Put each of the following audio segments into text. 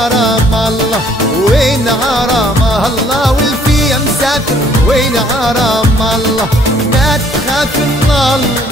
غرام الله وين غرام الله والفيا مسافر وين غرام الله ما تخاف من الله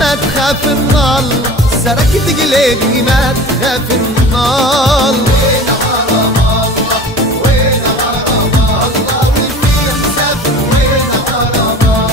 ما تخاف من الله سركت قلبي ما تخاف من الله وين غرام الله وين غرام الله والفيا مسافر وين غرام الله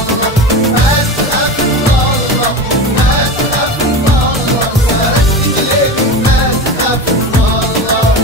ما تخاف من الله ما تخاف من الله سركت قلبي ما تخاف من الله.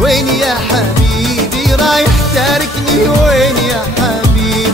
وين يا حبيبي رايح تاركني وين يا حبيبي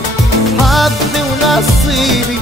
حظي ونصيبي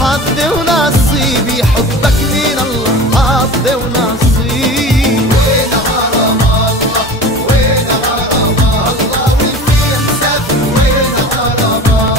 حظي ونصيبي حبك من الله حظي ونصيبي وين غرام الله وين غرام الله والفيا مسافر وين غرام الله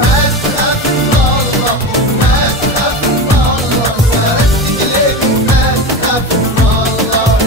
ما تخاف من الله ما تخاف من الله سرقت قلبي ما تخاف من الله.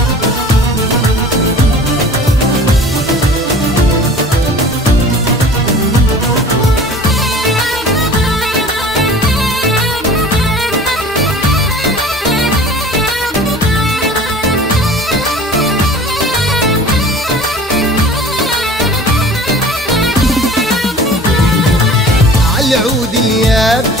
عالعود اليابس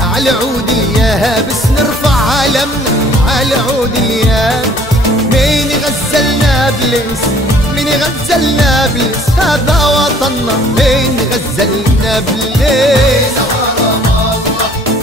عالعود اليابس نرفع علمنا عالعود اليابس مين غزل نابلس مين غزل نابلس هذا وطننا مين غزل نابلس غرام الله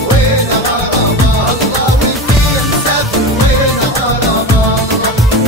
وين غرام الله والفيا مسافر وين غرام الله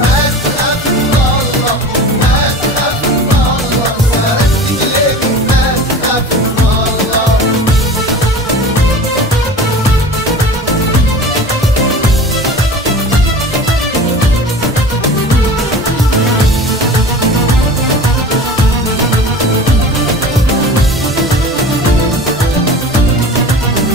ما تخاف من الله ما تخاف من الله سرقت قلبي ما تخاف من الله.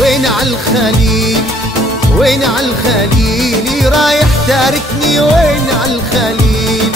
وين عالخليل وين عالخليل رايح تاركني وين عالخليل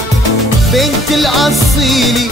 بنت الأصيلي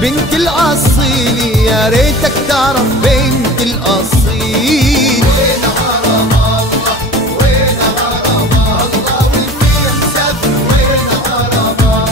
بنت الأصيلي يا ريتك تعرف بنت الأصيل وين غرام الله وين غرام الله والفيا مسافر وين غرام الله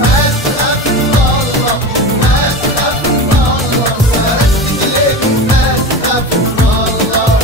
ما تخاف من الله ما تخاف من الله سرقت قلبي ما تخاف من الله.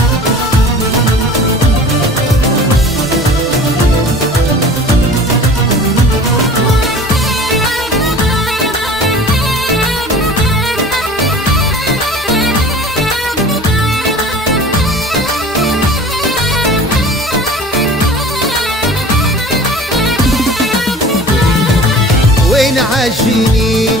وين عاجينين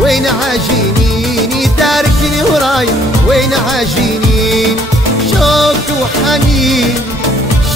وين عاجينين تاركني ورايح وين عاجينين شوقي وحنين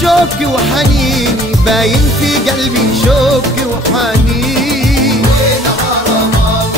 شوقي وحنيني باين في قلبي شوقي وحنين وين غرام الله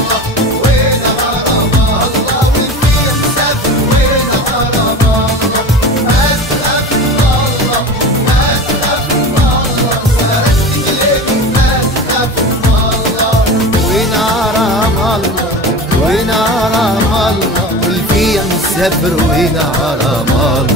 وين غرام الله والفيا مسافر وين غرام الله ما تخاف من الله ما تخاف من الله سرقت قلبي ما تخاف من الله. وين غرام الله وين غرام الله والفيا مسافر وين غرام الله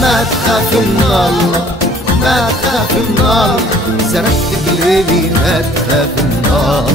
ما تخاف من الله ما تخاف من الله سرقت قلبي ما تخاف من الله.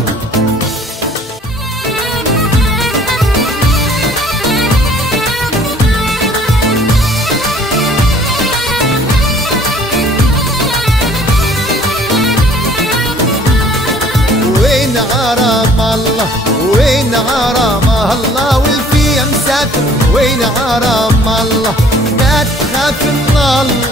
وين غرام الله والفيا مسافر وين غرام الله. ما تخاف من الله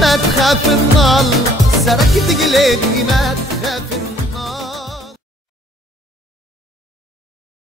ما تخاف من الله، سركت قلبي ما تخاف من الله.